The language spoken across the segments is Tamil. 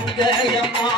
தங்கையம்மா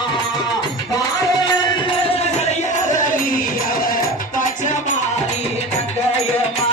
பச்சமாரி தங்கையம்மா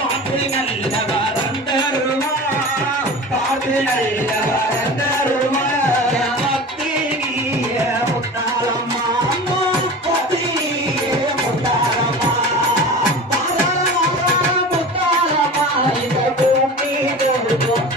பாட்டு நல்ல வரந்தருமா பாட்டு நல்ல வரந்தருமா பக்தி முத்தாரம்மா பக்தி முத்தாரம்மா முத்தாரம்மா இந்த பூமி கொடுக்கும்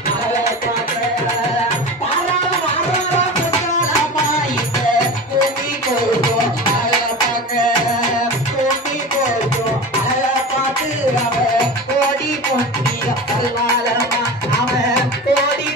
கோடி பொன்னி அல்வாலமா அவன் கோடி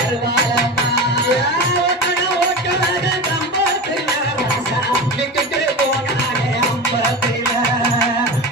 அல்வாலமா ஓட்டுவது கம்பத்துல ராசா விட்டுட்டு போனானே அம்பத்துல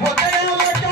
ஓட்டுவது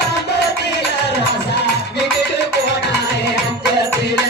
கம்பத்துல ராசா விட்டுட்டு போனானே அம்பத்துல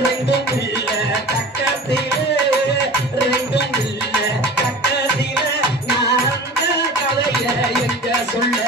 ரெண்டும் இல்ல கட்டத்தில ரெண்டும் இல்ல கட்டத்தில நான் அந்த கதைய எங்க சொல்ல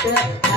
Yeah.